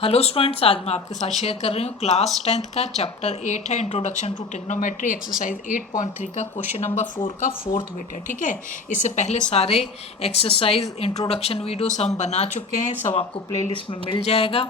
Hello students, आज मैं आपके साथ शेयर कर रही हूँ क्लास 10th का चैप्टर 8 है इंट्रोडक्शन टू ट्रिग्नोमेट्री एक्सरसाइज 8.3 का क्वेश्चन नंबर 4 का फोर्थ बिट है। ठीक है, इससे पहले सारे एक्सरसाइज इंट्रोडक्शन वीडियोस हम बना चुके हैं, सब आपको प्लेलिस्ट में मिल जाएगा।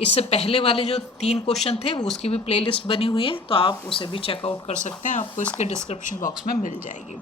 इससे पहले वाले जो 3 क्वेश्चन थे वो उसकी भी प्लेलिस्ट बनी हुई है, तो आप उसे भी चेकआउट कर सकते हैं, आपको इसके डिस्क्रिप्शन बॉक्स में मिल जाएगी।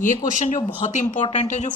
ये क्वेश्चन जो बहुत ही इंपॉर्टेंट है, जो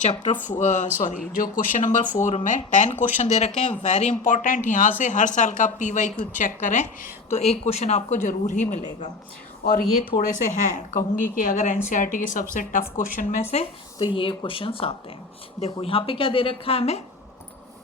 जो क्वेश्चन नंबर 4 में 10 क्वेश्चन दे रखे हैं, वेरी इंपॉर्टेंट। यहाँ से हर साल का PYQ चेक करें तो एक क्वेश्चन आपको ज़रूर ही मिलेगा। और ये थोड़े से हैं, कहूँगी कि अगर NCERT के सबसे टफ क्वेश्चन में से तो ये क्वेश्चंस आते हैं। देखो यहाँ पे क्या दे रखा है हमें,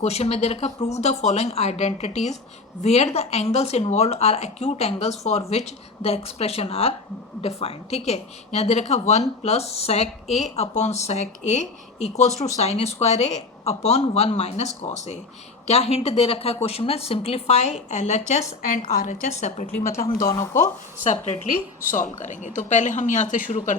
क्वेश्चन में दे रखा prove the following identities where the angles involve are acute angles for which the expression are defined. ठीक है, यहाँ दे रखा 1 + sec A upon sec A equals to sine square A upon 1 minus cos A। क्या hint दे रखा है question में, simplify LHS and RHS separately, मतलब हम दोनों को सेपरेटली सॉल्व करेंगे। तो पहले हम यहाँ से शुरू कर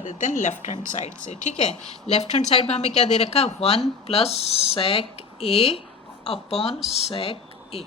देते हैं लेफ्ट हैंड साइड से। ठीक है, लेफ्ट हैंड साइड में हमें क्या दे रखा है, 1 + sec A upon sec A।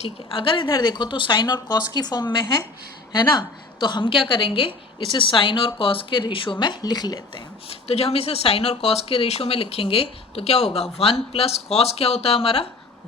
ठीक है, अगर इधर देखो तो साइन और कॉस की फॉर्म में है ना, तो हम क्या करेंगे, इसे साइन और कॉस के रेशियो में लिख लेते हैं। तो जब हम इसे साइन और कॉस के रेशियो में लिखेंगे तो क्या होगा, 1 + कॉस क्या होता है हमारा,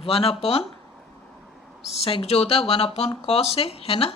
1 अपॉन सेक जो होता है 1 अपॉन कॉस है ना,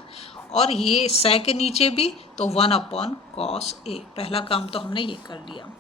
और ये सेक के नीचे भी तो 1 अपॉन कॉस A। पहला काम तो हमने ये कर लिया।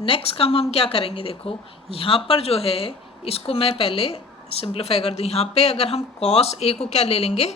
नेक्स्ट काम हम क्या करेंगे, देखो यहाँ पर जो है इसको मैं पहले सिंप्लीफाई कर दूँ। यहाँ पे अगर हम कॉस A को क्या ले लेंगे,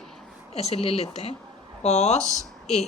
ऐसे ले लेते हैं कॉस A,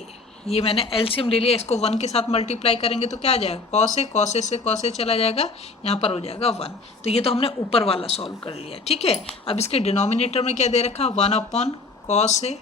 ये मैंने एलसीएम ले लिया, इसको 1 के साथ मल्टीप्लाई करेंगे तो क्या आ जाएगा, कॉस ए से कॉस ए चला जाएगा, यहाँ पर हो जाएगा 1। तो ये तो हमने ऊपर वाला सॉल्व कर लिया। ठीक है, अब इसके डिनोमिनेटर में क्या दे रखा, 1 अपॉन कॉस ए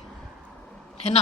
है ना।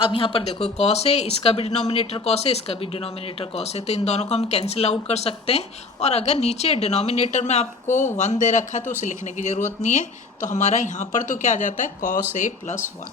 अब यहाँ पर देखो कॉस है, इसका भी डिनोमिनेटर कॉस है, इसका भी डिनोमिनेटर कॉस है, तो इन दोनों को हम कैंसिल आउट कर सकते हैं। और अगर नीचे डिनोमिनेटर में आपको 1 दे रखा है तो उसे लिखने की ज़रूरत नहीं है, तो हमारा यहाँ पर तो क्या आ जाता है, कॉस A + 1।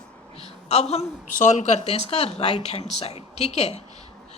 अब हम सॉल्व करते हैं इसका राइट हैंड साइड। ठीक है,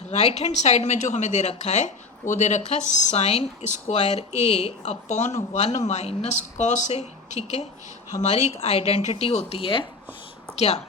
राइट हैंड साइड में जो हमें दे रखा है वो दे रखा है sine square A upon 1 minus cos A। ठीक है, हमारी एक आइडेंटिटी होती है क्या,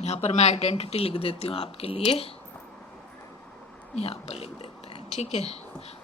यहाँ पर मैं आइडेंटिटी लिख देती हूँ आपके लिए, यहाँ पर लिख देते हैं। ठीक है,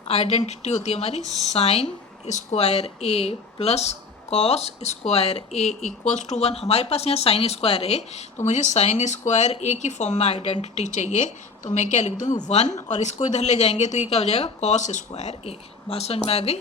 आइडेंटिटी होती है हमारी sine square A plus cos square A equals to 1। हमारे पास यहाँ साइन स्क्वायर है तो मुझे साइन स्क्वायर A की फॉर्म में आइडेंटिटी चाहिए, तो मैं क्या लिख दूँगी 1, और इसको इधर ले जाएंगे तो ये क्या हो जाएगा, कॉस स्क्वायर A। बात समझ में आ गई।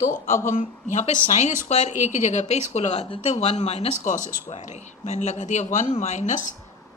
तो अब हम यहाँ पे साइन स्क्वायर A की जगह पे इसको लगा देते हैं 1 माइनस कॉस स्क्वायर A। मैंने लगा दिया 1 माइनस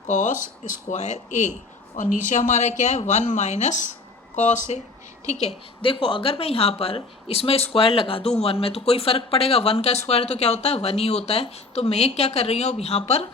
कॉस स्क्वायर A, और नीचे हमारा क्या है, 1 माइनस कॉस A। ठीक है, देखो अगर मैं यहाँ पर इसमें स्क्वायर लगा दूँ 1 में तो कोई फ़र्क पड़ेगा, 1 का स्क्वायर तो क्या होता है, 1 ही होता है। तो मैं क्या कर रही हूँ, अब यहाँ पर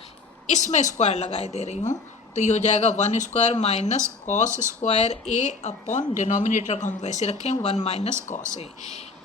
इसमें स्क्वायर लगाए दे रही हूँ, तो ये हो जाएगा 1 square minus cos square A upon denominator को हम वैसे रखें 1 माइनस कॉस A।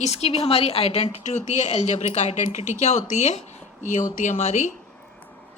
इसकी भी हमारी आइडेंटिटी होती है, एल्जेब्रिक आइडेंटिटी क्या होती है, ये होती है हमारी,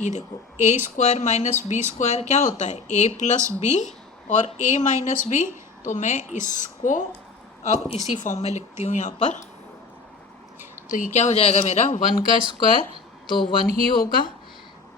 ये देखो A square minus B square क्या होता है, A + B और A माइनस B। तो मैं इसको अब इसी फॉर्म में लिखती हूँ यहाँ पर, तो ये क्या हो जाएगा मेरा, 1 का स्क्वायर तो 1 ही होगा,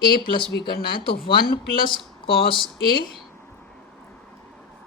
A + B करना है तो 1 + कॉस A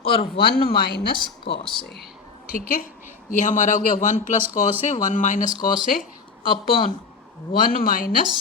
और 1 माइनस कॉस A। ठीक है, ये हमारा हो गया 1 + cos A 1 minus cos A upon 1 minus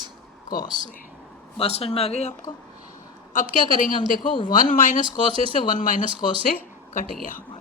cos A। बात समझ में आ गई आपको। अब क्या करेंगे हम, देखो 1 माइनस कॉस A से 1 माइनस कॉस A कट गया, हमारा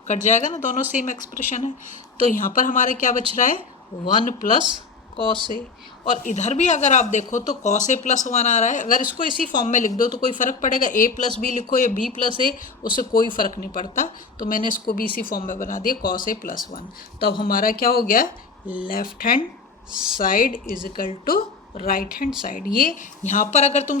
कट जाएगा ना, दोनों सेम एक्सप्रेशन है। तो यहाँ पर हमारे क्या बच रहा है, 1 + कॉस A, और इधर भी अगर आप देखो तो कॉस A + 1 आ रहा है। अगर इसको इसी फॉर्म में लिख दो तो कोई फ़र्क पड़ेगा, A + B लिखो या B + A, उससे कोई फ़र्क नहीं पड़ता। तो मैंने इसको भी इसी फॉर्म में बना दिया, कॉस A + 1। तो अब हमारा क्या हो गया, left hand side is equal to right hand side. ये यहाँ पर अगर तुम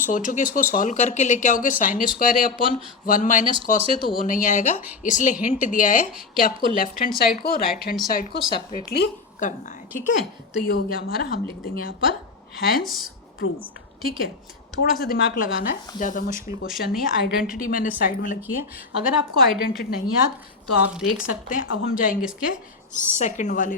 सोचो कि इसको सॉल्व करके लेके आओगे sign square A upon 1 minus cos A, तो वो नहीं आएगा। इसलिए हिंट दिया है कि आपको लेफ्ट हैंड साइड को राइट हैंड साइड को सेपरेटली करना है। ठीक है, तो ये हो गया हमारा, हम लिख देंगे यहाँ पर हैंस प्रूव्ड। ठीक है, थोड़ा सा दिमाग लगाना है, ज़्यादा मुश्किल क्वेश्चन नहीं है। आइडेंटिटी मैंने साइड में लिखी है, अगर आपको आइडेंटिटी नहीं याद तो आप देख सकते हैं। अब हम जाएंगे इसके सेकंड वाले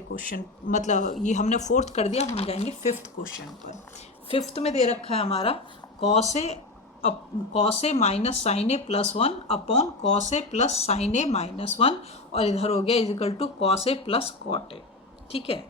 क्वेश्चन, मतलब ये हमने फोर्थ कर दिया, हम जाएंगे फिफ्थ क्वेश्चन पर। फिफ्थ में दे रखा है हमारा cos A minus sine A plus 1 upon cos A plus sine A minus 1, और इधर हो गया equal to cos A plus cot A. ठीक है,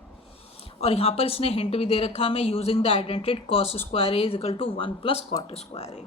और यहाँ पर इसने हिंट भी दे रखा है, मैं using the identity cos square A is equal to 1 plus cot square A.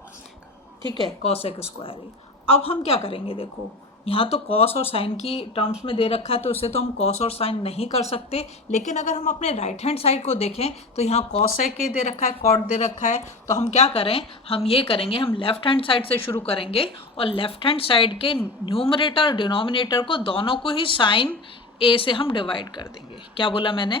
ठीक है, कॉस एक्स स्क्वायर ए। अब हम क्या करेंगे, देखो यहाँ तो कॉस और साइन की टर्म्स में दे रखा है, तो इससे तो हम कॉस और साइन नहीं कर सकते। लेकिन अगर हम अपने राइट हैंड साइड को देखें तो यहाँ कॉस सेक दे रखा है, कॉट दे रखा है, तो हम क्या करें, हम ये करेंगे, हम लेफ्ट हैंड साइड से शुरू करेंगे और लेफ्ट हैंड साइड के न्यूमरेटर और डिनोमिनेटर को दोनों को ही साइन ए से हम डिवाइड कर देंगे। क्या बोला मैंने,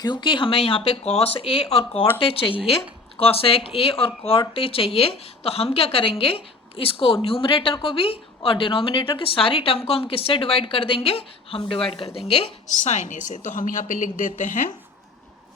क्योंकि हमें यहाँ पे कॉस ए और कॉट ए चाहिए, कॉसेक ए और कॉट ए चाहिए, तो हम क्या करेंगे, इसको न्यूमरेटर को भी और डिनोमिनेटर के सारी टर्म को हम किससे डिवाइड कर देंगे, हम डिवाइड कर देंगे साइन ए से। तो हम यहाँ पे लिख देते हैं,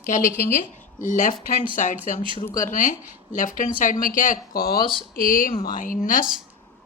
क्या लिखेंगे, लेफ्ट हैंड साइड से हम शुरू कर रहे हैं। लेफ्ट हैंड साइड में क्या है, cos A minus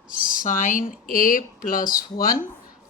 sine A plus 1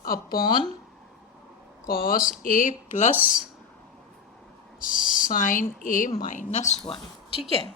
upon cos A plus sine A minus 1। ठीक है,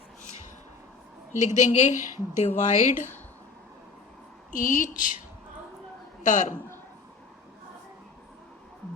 लिख देंगे divide each term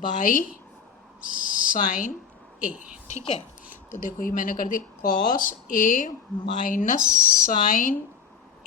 by sine A. ठीक है, तो देखो ये मैंने कर दिया cos A minus sine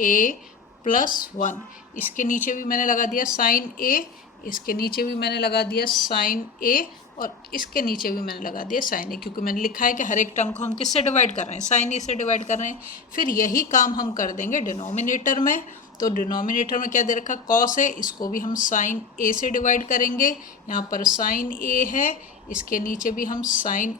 A plus 1, इसके नीचे भी मैंने लगा दिया साइन ए, इसके नीचे भी मैंने लगा दिया साइन ए, और इसके नीचे भी मैंने लगा दिया साइन ए, क्योंकि मैंने लिखा है कि हर एक टर्म को हम किससे डिवाइड कर रहे हैं, साइन ए से डिवाइड कर रहे हैं। फिर यही काम हम कर देंगे डिनोमिनेटर में। तो डिनोमिनेटर में क्या दे रखा, कॉस है, इसको भी हम साइन ए से डिवाइड करेंगे। यहाँ पर साइन ए है, इसके नीचे भी हम साइन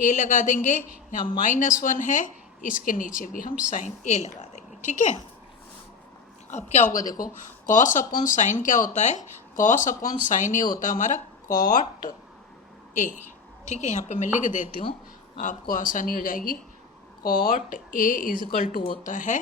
ए लगा देंगे। यहाँ -1 है, इसके नीचे भी हम साइन ए लगा देंगे। ठीक है, अब क्या होगा, देखो कॉस अपॉन साइन क्या होता है, कॉस अपॉन साइन ए होता है हमारा कॉट ए। ठीक है, यहाँ पे मैं लिख देती हूँ, आपको आसानी हो जाएगी। Cot A is equal to होता है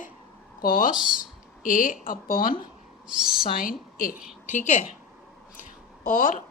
cos A upon sine A. ठीक है, और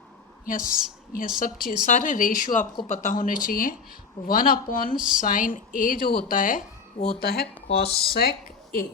यह सब चीज़, सारे रेशियो आपको पता होने चाहिए। 1 अपॉन साइन ए जो होता है वो होता है कॉसेक ए।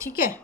ठीक है,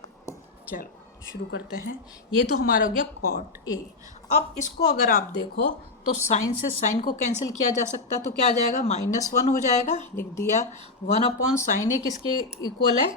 चलो शुरू करते हैं। ये तो हमारा हो गया कॉट ए। अब इसको अगर आप देखो तो साइन से साइन को कैंसिल किया जा सकता है, तो क्या आ जाएगा, -1 हो जाएगा, लिख दिया। 1 अपॉन साइन ए किसके इक्वल है,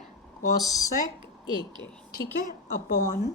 कॉसेक ए के। ठीक है, अपॉन,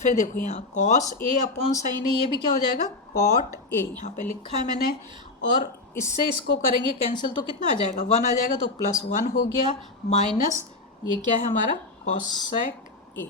फिर देखो यहाँ कॉस ए अपॉन साइन ए, ये भी क्या हो जाएगा, कॉट ए, यहाँ पे लिखा है मैंने। और इससे इसको करेंगे कैंसिल तो कितना आ जाएगा, 1 आ जाएगा, तो +1 हो गया, माइनस ये क्या है हमारा कॉसेक ए।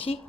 ठीक,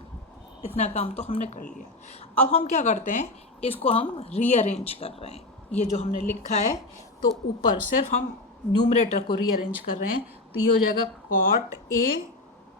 इतना काम तो हमने कर लिया। अब हम क्या करते हैं, इसको हम रीअरेंज कर रहे हैं। ये जो हमने लिखा है तो ऊपर सिर्फ हम न्यूमरेटर को रीअरेंज कर रहे हैं, तो ये हो जाएगा cot A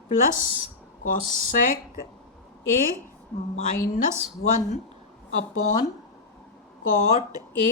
plus cosec A -1 upon cot A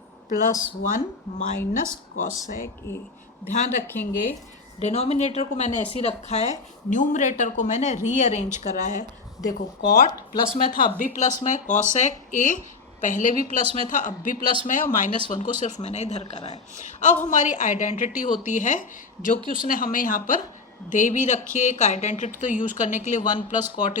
+1 minus cosec A. ध्यान रखेंगे डिनोमिनेटर को मैंने ऐसे ही रखा है, न्यूमरेटर को मैंने रीअरेंज करा है। देखो कॉट प्लस में था, अब भी प्लस में, कॉसेक ए पहले भी प्लस में था, अब भी प्लस में, और -1 को सिर्फ मैंने इधर करा है। अब हमारी आइडेंटिटी होती है जो कि उसने हमें यहाँ पर दे भी रखी है। एक आइडेंटिटी तो यूज़ करने के लिए 1 प्लस कॉट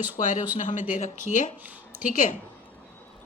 स्क्वायर है, उसने हमें दे रखी है। ठीक है,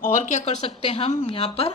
और क्या कर सकते हैं हम यहाँ पर,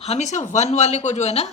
हम इसे 1 वाले को जो है ना,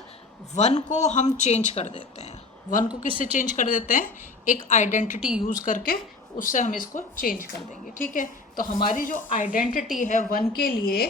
1 को हम चेंज कर देते हैं। 1 को किससे चेंज कर देते हैं, एक आइडेंटिटी यूज़ करके उससे हम इसको चेंज कर देंगे। ठीक है, तो हमारी जो आइडेंटिटी है 1 के लिए,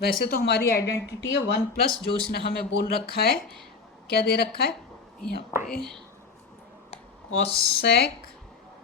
वैसे तो हमारी आइडेंटिटी है 1 प्लस, जो इसने हमें बोल रखा है, क्या दे रखा है यहाँ पे, cosec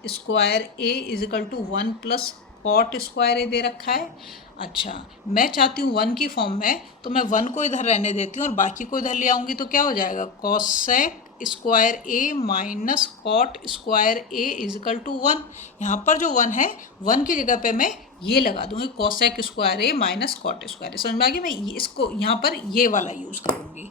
square A is equal to 1 plus cot square A दे रखा है। अच्छा, मैं चाहती हूँ 1 की फॉर्म में, तो मैं 1 को इधर रहने देती हूँ और बाकी को इधर ले आऊँगी, तो क्या हो जाएगा, cosec square A minus cot square A is equal to 1। यहाँ पर जो 1 है, 1 की जगह पे मैं ये लगा दूँगी, cosec square A minus cot square ए। समझ में आ गया, मैं इसको यहाँ पर ये वाला यूज़ करूँगी।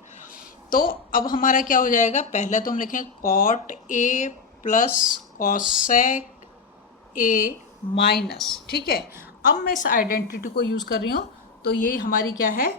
तो अब हमारा क्या हो जाएगा, पहले तो हम लिखें cot A plus cosec A minus, ठीक है। अब मैं इस आइडेंटिटी को यूज़ कर रही हूँ, तो ये हमारी क्या है,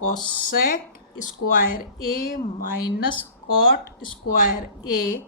cosec square A minus cot square A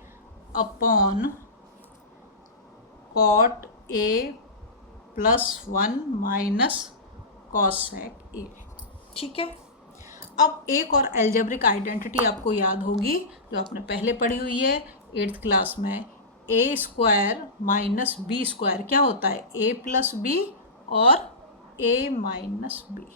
upon cot A plus 1 minus cosec A, ठीक है। अब एक और एल्जेब्रिक आइडेंटिटी आपको याद होगी जो आपने पहले पढ़ी हुई है 8th क्लास में, ए स्क्वायर माइनस बी स्क्वायर क्या होता है, ए प्लस बी और ए माइनस बी,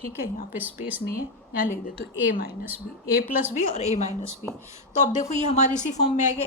ठीक है। यहाँ पे स्पेस नहीं है, यहाँ लिख दे तो ए माइनस बी, ए प्लस बी और ए माइनस बी। तो अब देखो ये हमारी इसी फॉर्म में आ गया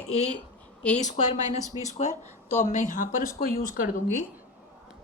ए स्क्वायर माइनस बी स्क्वायर। तो अब मैं यहाँ पर इसको यूज़ कर दूँगी,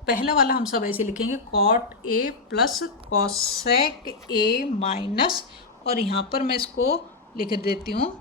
पहला वाला हम सब ऐसे लिखेंगे cot A plus cosec A minus, और यहाँ पर मैं इसको लिख देती हूँ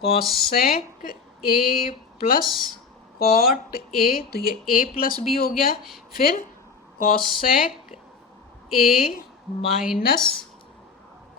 cosec A plus cot A, तो ये ए प्लस बी हो गया, फिर cosec A minus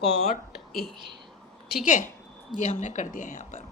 cot A, ठीक है। ये हमने कर दिया यहाँ पर।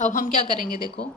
अब हम क्या करेंगे, देखो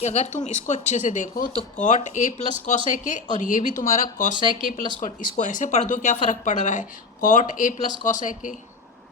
कि अगर तुम इसको अच्छे से देखो तो cot A plus cosec A, और ये भी तुम्हारा कॉसेक ए प्लस कॉट, इसको ऐसे पढ़ दो क्या फ़र्क पड़ रहा है, cot A plus cosec A.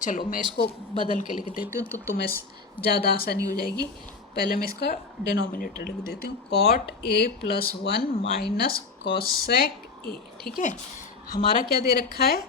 चलो मैं इसको बदल के लिख देती हूँ तो तुम्हें ज़्यादा आसानी हो जाएगी। पहले मैं इसका डिनोमिनेटर लिख देती हूँ, cot A plus 1 minus cosec A, ठीक है। हमारा क्या दे रखा है,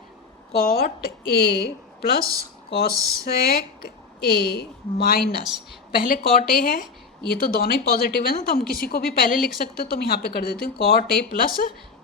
cot A plus cosec A minus, पहले कॉट ए है, ये तो दोनों ही पॉजिटिव है ना, तो हम किसी को भी पहले लिख सकते हो, तो मैं यहाँ पे कर देती हूँ cot A plus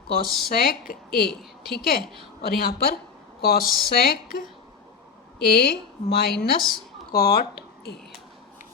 cosec A, ठीक है। और यहाँ पर cosec A minus cot A,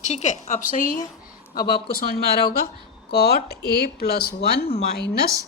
ठीक है। अब सही है, अब आपको समझ में आ रहा होगा, cot A plus 1 minus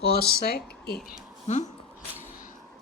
cosec A.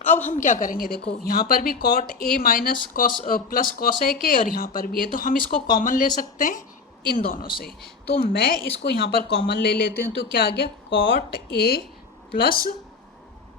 अब हम क्या करेंगे, देखो यहाँ पर भी cot A minus cos plus cosec A, और यहाँ पर भी है, तो हम इसको कॉमन ले सकते हैं इन दोनों से। तो मैं इसको यहाँ पर कॉमन ले लेती हूँ, तो क्या आ गया, cot A plus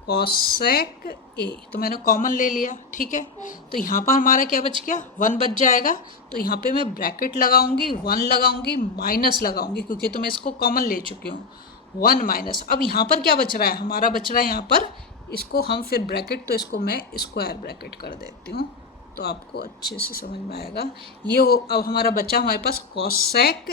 cosec A, तो मैंने कॉमन ले लिया, ठीक है। तो यहाँ पर हमारा क्या बच गया, 1 बच जाएगा। तो यहाँ पे मैं ब्रैकेट लगाऊंगी, 1 लगाऊंगी, माइनस लगाऊंगी, क्योंकि तो मैं इसको कॉमन ले चुकी हूँ, 1 माइनस। अब यहाँ पर क्या बच रहा है, हमारा बच रहा है यहाँ पर, इसको हम फिर ब्रैकेट, तो इसको मैं स्क्वायर ब्रैकेट कर देती हूँ, तो आपको अच्छे से समझ में आएगा। ये हो, अब हमारा बचा हमारे पास cosec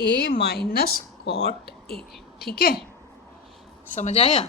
A minus cot A, ठीक है, समझ आया।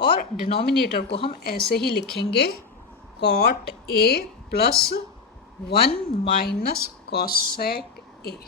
और डिनोमिनेटर को हम ऐसे ही लिखेंगे, cot A plus 1 minus cosec A,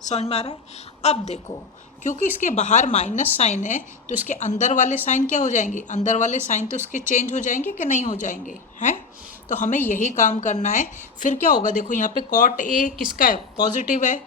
समझ में आ रहा है। अब देखो, क्योंकि इसके बाहर माइनस साइन है, तो इसके अंदर वाले साइन क्या हो जाएंगे, अंदर वाले साइन तो इसके चेंज हो जाएंगे कि नहीं हो जाएंगे, हैं। तो हमें यही काम करना है। फिर क्या होगा, देखो यहाँ पे कॉट ए किसका है, पॉजिटिव है,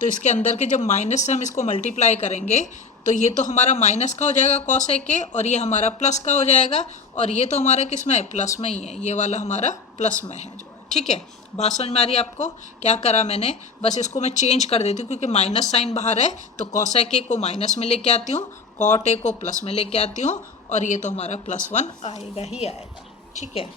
तो इसके अंदर के जब माइनस से हम इसको मल्टीप्लाई करेंगे, तो ये तो हमारा माइनस का हो जाएगा कॉसेक ए, और ये हमारा प्लस का हो जाएगा, और ये तो हमारा किस में है, प्लस में ही है, ये वाला हमारा प्लस में है जो है, ठीक है। बात समझ में आ रही है आपको, क्या करा मैंने, बस इसको मैं चेंज कर देती हूँ, क्योंकि माइनस साइन बाहर है, तो कॉसेक ए को माइनस में लेके आती हूँ, कॉट ए को प्लस में लेके आती हूँ, और ये तो हमारा +1 आएगा ही आएगा, ठीक है।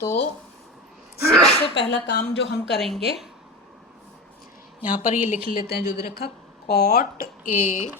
तो सबसे पहला काम जो हम करेंगे, यहाँ पर ये लिख लेते हैं जो दे रखा, cot A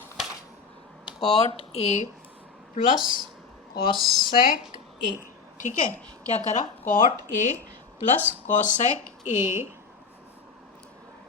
plus cosec A, ठीक है। क्या करा, cot A plus cosec A,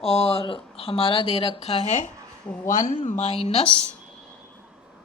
और हमारा दे रखा है 1 minus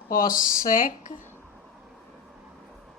cosec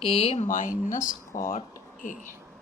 A minus cot A,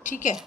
ठीक है।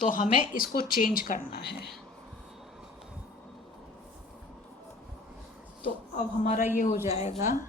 तो हमें इसको चेंज करना है। तो अब हमारा ये हो जाएगा,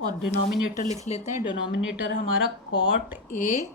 और डिनोमिनेटर लिख लेते हैं, डिनोमिनेटर हमारा cot A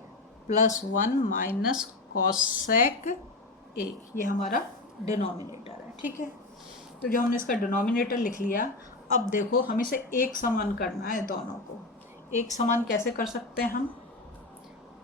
plus 1 minus cosec A, ये हमारा डिनोमिनेटर है, ठीक है। तो जो हमने इसका डिनोमिनेटर लिख लिया, अब देखो हम इसे एक समान करना है, दोनों को एक समान कैसे कर सकते हैं हम,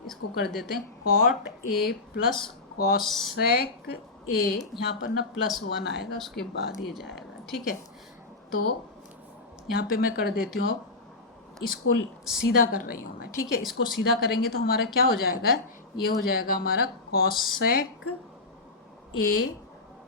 इसको कर देते हैं cot A plus cosec A, यहाँ पर ना +1 आएगा, उसके बाद ये जाएगा, ठीक है। तो यहाँ पे मैं कर देती हूँ, अब इसको सीधा कर रही हूँ मैं, ठीक है। इसको सीधा करेंगे तो हमारा क्या हो जाएगा, ये हो जाएगा हमारा कॉसेक ए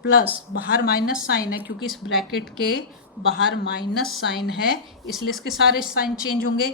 प्लस बाहर माइनस साइन है, क्योंकि इस ब्रैकेट के बाहर माइनस साइन है इसलिए इसके सारे साइन चेंज होंगे।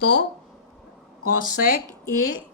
तो कॉसेक ए,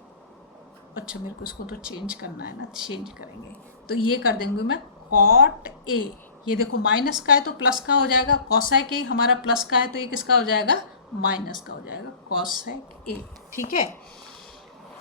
अच्छा मेरे को इसको तो चेंज करना है ना, चेंज करेंगे तो ये कर देंगे मैं कॉट ए। ये देखो माइनस का है तो प्लस का हो जाएगा, कॉसेक ए हमारा प्लस का है तो ये किसका हो जाएगा, माइनस का हो जाएगा, कॉसेक ए। ठीक है,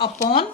अपॉन,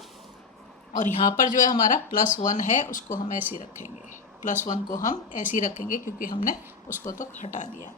और यहाँ पर जो है हमारा +1 है उसको हम ऐसे ही रखेंगे, +1 को हम ऐसे ही रखेंगे क्योंकि हमने उसको तो हटा दिया।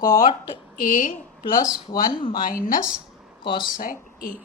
Cot A +1 minus cosec A.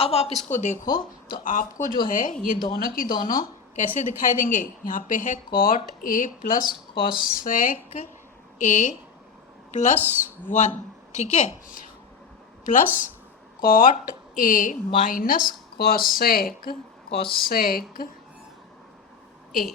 अब आप इसको देखो तो आपको जो है ये दोनों की दोनों कैसे दिखाई देंगे, यहाँ पे है cot A plus cosec A +1, ठीक है, plus cot A minus cosec A,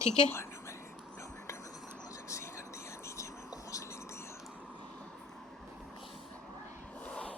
ठीक है।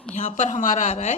यहाँ पर हमारा आ रहा है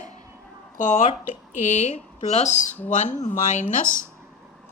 cot A +1 minus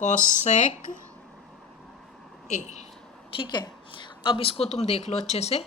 cosec A, ठीक है। अब इसको तुम देख लो अच्छे से,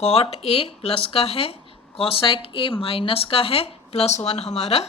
कॉट ए प्लस का है, कॉसेक ए माइनस का है, +1 हमारा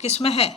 किस में है,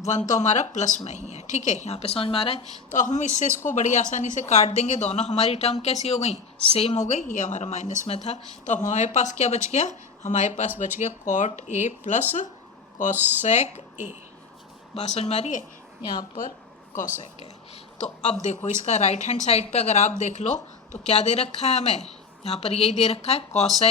1 तो हमारा प्लस में ही है, ठीक है। यहाँ पे समझ में आ रहा है। तो हम इससे इसको बड़ी आसानी से काट देंगे, दोनों हमारी टर्म कैसी हो गई, सेम हो गई। ये हमारा माइनस में था तो हमारे पास क्या बच गया, हमारे पास बच गया cot A plus cosec A. बात समझ में आ रही है, यहाँ पर कॉसेक है। तो अब देखो इसका राइट हैंड साइड पे अगर आप देख लो तो क्या दे रखा है हमें, यहाँ पर यही दे रखा है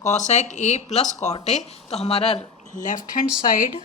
cosec A plus cot A. तो हमारा लेफ्ट हैंड साइड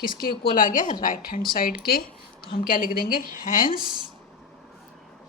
किसके इक्वल आ गया, राइट हैंड साइड के। तो हम क्या लिख देंगे, हैंस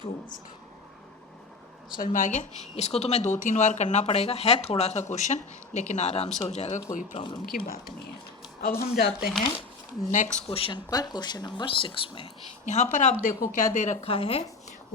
प्रूव्ड। समझ में आ गया। इसको तो मैं 2-3 बार करना पड़ेगा, है थोड़ा सा क्वेश्चन लेकिन आराम से हो जाएगा, कोई प्रॉब्लम की बात नहीं है। अब हम जाते हैं नेक्स्ट क्वेश्चन पर, क्वेश्चन नंबर 6 में। यहाँ पर आप देखो क्या दे रखा है,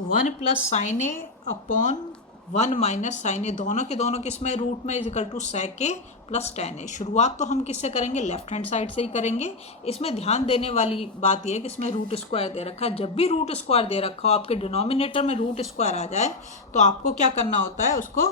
1 + sin a upon 1 minus sine A, दोनों के दोनों किसमें, रूट में, = sec a + tan a। शुरुआत तो हम किससे करेंगे, लेफ्ट हैंड साइड से ही करेंगे। इसमें ध्यान देने वाली बात यह है कि इसमें रूट स्क्वायर दे रखा है। जब भी रूट स्क्वायर दे रखा हो, आपके डिनोमिनेटर में रूट स्क्वायर आ जाए तो आपको क्या करना होता है, उसको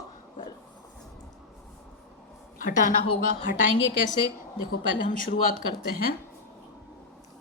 हटाना होगा। हटाएंगे कैसे, देखो पहले हम शुरुआत करते हैं,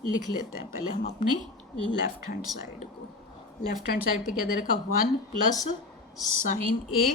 लिख लेते हैं पहले हम अपनी लेफ्ट हैंड साइड को। लेफ्ट हैंड साइड पे क्या दे रखा, 1 + sin a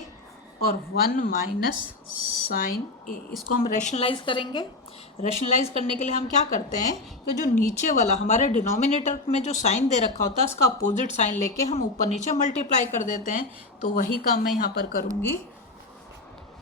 और 1 माइनस sin a। इसको हम रैशनलाइज करेंगे। रैशनलाइज करने के लिए हम क्या करते हैं कि जो नीचे वाला हमारे डिनोमिनेटर में जो साइन दे रखा होता है उसका अपोजिट साइन लेके हम ऊपर नीचे मल्टीप्लाई कर देते हैं। तो वही काम मैं यहाँ पर करूँगी।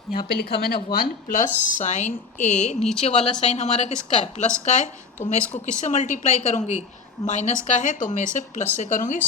यहाँ पे लिखा मैंने 1 + sin a, नीचे वाला साइन हमारा किसका है, प्लस का है, तो मैं इसको किससे मल्टीप्लाई करूँगी, माइनस का है तो मैं इसे प्लस से करूँगी,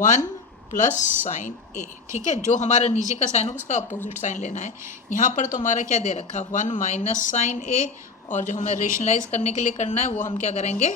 1 + sin a, ठीक है। जो हमारा नीचे का साइन होगा उसका अपोजिट साइन लेना है। यहाँ पर तो हमारा क्या दे रखा है, 1 माइनस sin a, और जो हमें रेशनलाइज करने के लिए करना है वो हम क्या करेंगे,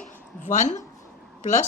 1 +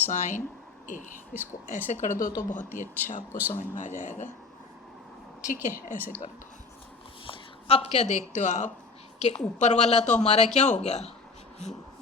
sin a। इसको ऐसे कर दो तो बहुत ही अच्छा आपको समझ में आ जाएगा, ठीक है, ऐसे कर दो। अब क्या देखते हो आप कि ऊपर वाला तो हमारा क्या हो गया,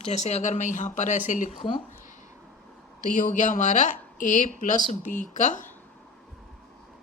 जैसे अगर मैं यहाँ पर ऐसे लिखूँ तो ये हो गया हमारा a + b का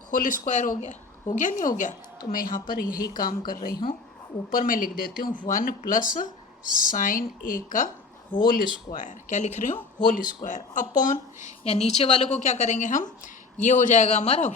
होल स्क्वायर हो गया, नहीं हो गया। तो मैं यहाँ पर यही काम कर रही हूँ, ऊपर मैं लिख देती हूँ 1 + sin a का होल स्क्वायर। क्या लिख रही हूँ, होल स्क्वायर, अपॉन, या नीचे वाले को क्या करेंगे हम, ये हो जाएगा हमारा,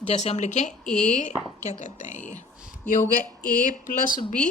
जैसे हम लिखें a, क्या कहते हैं, ये हो गया a + b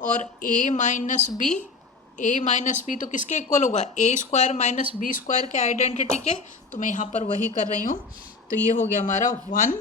और a माइनस b तो किसके इक्वल होगा, a² - b² के आइडेंटिटी के। तो मैं यहाँ पर वही कर रही हूँ। तो ये हो गया हमारा 1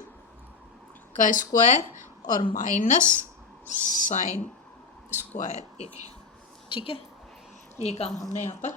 का स्क्वायर और माइनस sin स्क्वायर a, ठीक है। ये काम हमने यहाँ पर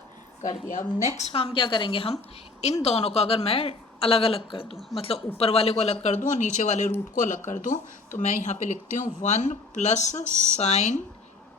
कर दिया। अब नेक्स्ट काम क्या करेंगे, हम इन दोनों को अगर मैं अलग अलग कर दूँ, मतलब ऊपर वाले को अलग कर दूँ और नीचे वाले रूट को अलग कर दूँ, तो मैं यहाँ पे लिखती हूँ 1 + sin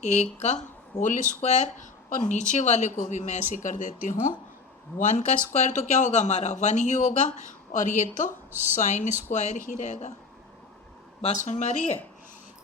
a का होल स्क्वायर, और नीचे वाले को भी मैं ऐसे कर देती हूँ 1 का स्क्वायर तो क्या होगा हमारा 1 ही होगा, और ये तो sin स्क्वायर ही रहेगा। बात समझ में आ रही है,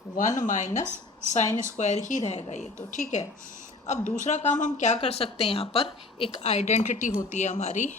1 माइनस sin स्क्वायर ही रहेगा ये तो, ठीक है। अब दूसरा काम हम क्या कर सकते हैं, यहाँ पर एक आइडेंटिटी होती है हमारी,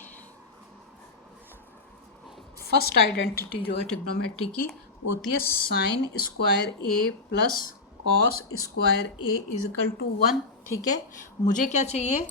फर्स्ट आइडेंटिटी जो है ट्रिग्नोमेट्री की होती है sine square A plus cos square A is equal to 1। ठीक है, मुझे क्या चाहिए,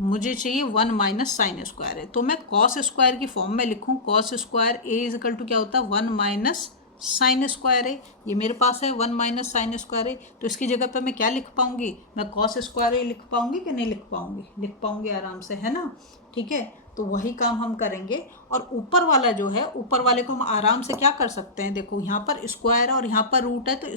मुझे चाहिए 1 माइनस साइन स्क्वायर है, तो मैं कॉस स्क्वायर की फॉर्म में लिखूँ, cos square A is equal to क्या होता है 1 माइनस साइन स्क्वायर है, ये मेरे पास है 1 माइनस साइन स्क्वायर है, तो इसकी जगह पे मैं क्या लिख पाऊंगी, मैं कॉस स्क्वायर ए लिख पाऊंगी कि नहीं लिख पाऊंगी, लिख पाऊंगी आराम से, है ना। ठीक है, तो वही काम हम करेंगे। और ऊपर वाला जो है, ऊपर वाले को हम आराम से क्या कर सकते हैं, देखो यहाँ पर स्क्वायर है और यहाँ पर रूट है, तो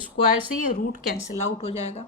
स्क्वायर से ये रूट कैंसिल आउट हो जाएगा,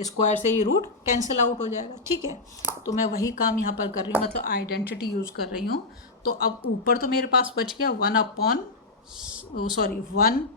स्क्वायर से ये रूट कैंसिल आउट हो जाएगा। ठीक है, तो मैं वही काम यहाँ पर कर रही हूँ, मतलब आइडेंटिटी यूज़ कर रही हूँ। तो अब ऊपर तो मेरे पास बच गया 1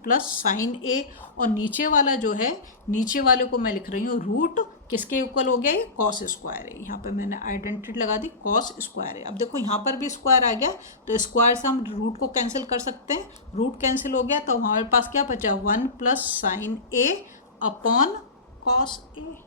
प्लस साइन ए, और नीचे वाला जो है, नीचे वाले को मैं लिख रही हूँ रूट किसके इक्वल हो गया, ये कॉस स्क्वायर है, यहाँ पे मैंने आइडेंटिटी लगा दी कॉस स्क्वायर है। अब देखो यहाँ पर भी स्क्वायर आ गया, तो स्क्वायर से हम रूट को कैंसिल कर सकते हैं, रूट कैंसिल हो गया, तो हमारे पास क्या बचा 1 प्लस साइन ए अपॉन कॉस ए।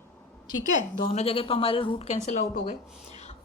ठीक है, दोनों जगह पर हमारे रूट कैंसिल आउट हो गए।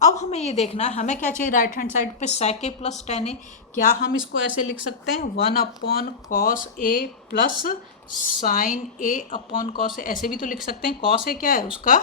अब हमें ये देखना है, हमें क्या चाहिए, राइट हैंड साइड पे sec a plus tan a, क्या हम इसको ऐसे लिख सकते हैं 1 upon cos A plus sine A upon cos ए, ऐसे भी तो लिख सकते हैं। कॉस ए क्या है उसका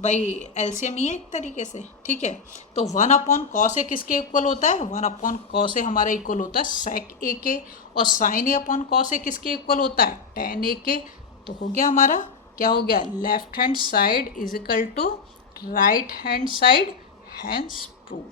भाई एलसीएम ही है एक तरीके से। ठीक है, तो 1 अपॉन कॉस ए किसके इक्वल होता है, 1 अपॉन कॉस ए हमारा इक्वल होता है sec a के, और साइन ए अपॉन कॉस ए किसके इक्वल होता है tan a के। तो हो गया हमारा, क्या हो गया, left hand side is equal to right hand side, hence prove.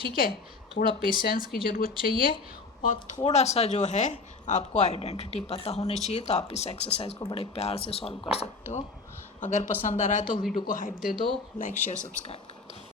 ठीक है, थोड़ा पेशेंस की ज़रूरत चाहिए और थोड़ा सा जो है आपको आइडेंटिटी पता होनी चाहिए, तो आप इस एक्सरसाइज को बड़े प्यार से सॉल्व कर सकते हो। अगर पसंद आ रहा है तो वीडियो को हाइप दे दो, लाइक शेयर सब्सक्राइब करो।